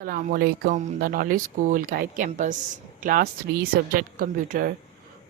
Assalamualaikum. The Knowledge School Guide Campus Class 3 Subject Computer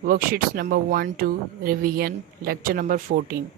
Worksheets number 1 to Revision Lecture number 14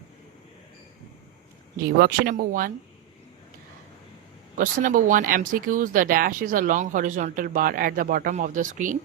ji Worksheet number 1 Question number 1 MCQs. The dash is a long horizontal bar at the bottom of the screen.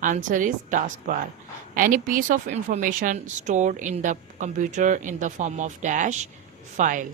Answer is taskbar. Any piece of information stored in the computer in the form of dash file.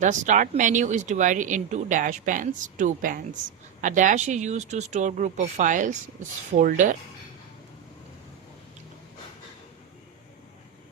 The start menu is divided into dash panes, two panes. A dash is used to store group of files, is folder.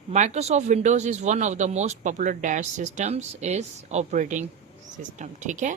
Microsoft Windows is one of the most popular dash systems is operating system. ठीक है,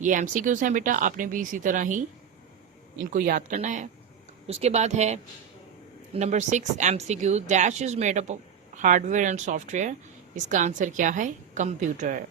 ये MCQs हैं बेटा, आपने भी इसी तरह ही इनको याद करना है. उसके बाद है number 6 MCQ. Dash is made up of hardware and software. इसका आंसर क्या है? Computer.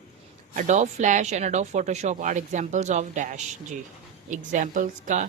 Adobe Flash and Adobe Photoshop are examples of dash. जी एग्जाम्पल्स का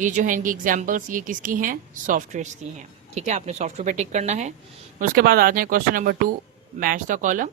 ये जो है इनकी एग्जाम्पल्स ये किसकी हैं? सॉफ्टवेयर्स की हैं. ठीक है, आपने सॉफ्टवेयर पे टिक करना है. उसके बाद आ जाए question number 2. Match the column.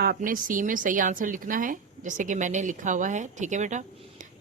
आपने सी में सही आंसर लिखना है जैसे कि मैंने लिखा हुआ है. ठीक है बेटा.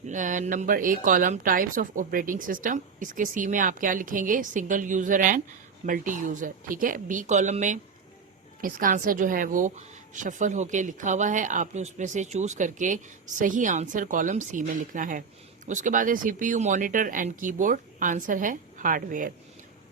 Number 1 column types of operating system. इसके सी में आप क्या लिखेंगे? Single user and multi user. ठीक है. बी कॉलम में इसका आंसर जो है वो शफल होके लिखा हुआ है, आपने उसमें से चूज करके सही आंसर कॉलम सी में लिखना है. उसके बाद है CPU, monitor and keyboard. Answer है hardware.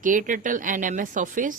KTurtle and MS office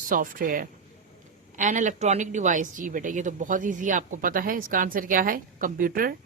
software. An electronic device. जी बेटा ये तो बहुत ईजी है, आपको पता है. इसका आंसर क्या है? Computer.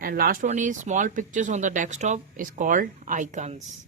And last one is small pictures on the desktop is called icons.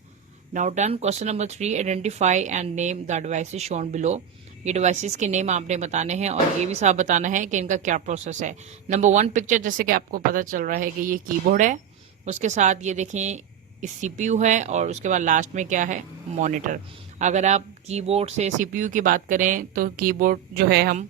Now done. Question number 3 identify and name the devices shown below. ये डिवाइसेस के नेम आपने बताने हैं और ये भी साफ बताना है कि इनका क्या प्रोसेस है. नंबर 1 पिक्चर जैसे कि आपको पता चल रहा है कि ये कीबोर्ड है, उसके साथ ये देखें CPU है और उसके बाद लास्ट में क्या है? मॉनिटर. अगर आप कीबोर्ड से CPU की बात करें तो कीबोर्ड जो है हम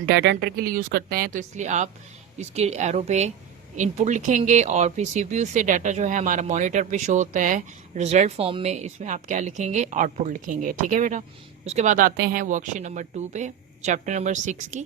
डाटा एंटर के लिए यूज़ करते हैं, तो इसलिए आप इसके एरो पे इनपुट लिखेंगे और फिर CPU से डाटा जो है हमारा मॉनिटर पे शो होता है रिजल्ट फॉर्म में. इसमें आप क्या लिखेंगे? आउटपुट लिखेंगे. ठीक है बेटा. उसके बाद आते हैं वर्कशीट नंबर 2 पे, चैप्टर नंबर 6 की.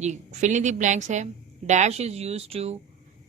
जी फिल इन द ब्लैंक्स है. Dash is use to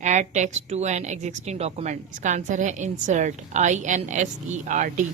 add text to an existing document. इसका आंसर है insert. INSERT.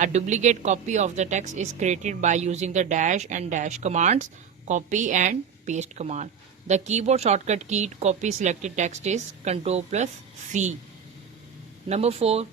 A duplicate copy of the text is created by using the dash and dash commands, copy and paste command. The keyboard shortcut key to copy selected text is Ctrl+C. Number 4,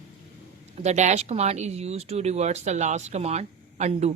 the dash command is used to reverse the last command, undo.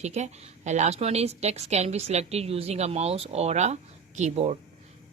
ठीक है. The last one is text can be selected using a mouse or a keyboard.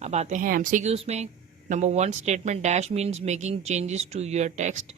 अब आते हैं MCQs में. Number 1 statement dash means making changes to your text.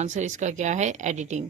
Answer इसका क्या है? editing.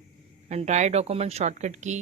Entire document shortcut key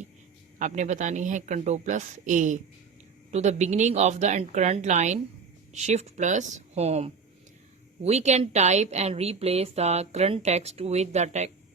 आपने बतानी है Ctrl+A. To the beginning of the current line, Shift+Home. We can type and replace the current text with the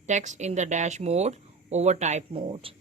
text in the dash mode over type mode.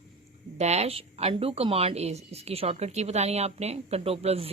Dash undo command is इसकी shortcut की बतानी है आपने Ctrl+Z.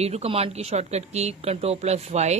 redo command की shortcut की Ctrl+Y.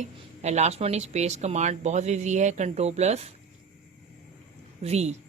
Last one is paste command, बहुत easy है, Ctrl+V.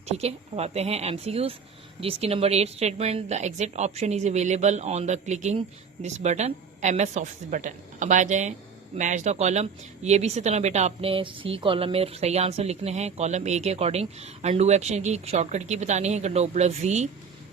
ठीक है. अब आते हैं MCQs जिसकी number 8 statement. The exit option is available on the clicking this button, MS office button. अब आ जाएं मैच द कॉलम. ये भी इसी तरह बेटा आपने सी कॉलम में सही आंसर लिखने हैं कॉलम A के अकॉर्डिंग. अंडू एक्शन की शॉर्टकट की बतानी है Ctrl+Z.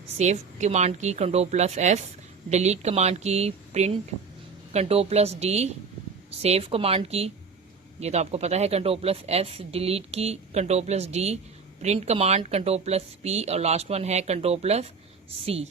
सेव कमांड की Ctrl+S. डिलीट कमांड की प्रिंट Ctrl+D. सेव कमांड की ये तो आपको पता है Ctrl+S. डिलीट की Ctrl+D. प्रिंट कमांड Ctrl+P और लास्ट वन है Ctrl+C.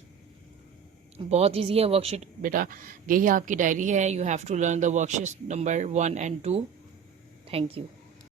बहुत इजी है वर्कशीट बेटा. यही आपकी डायरी है. You have to learn the worksheet number 1 and 2. Thank you.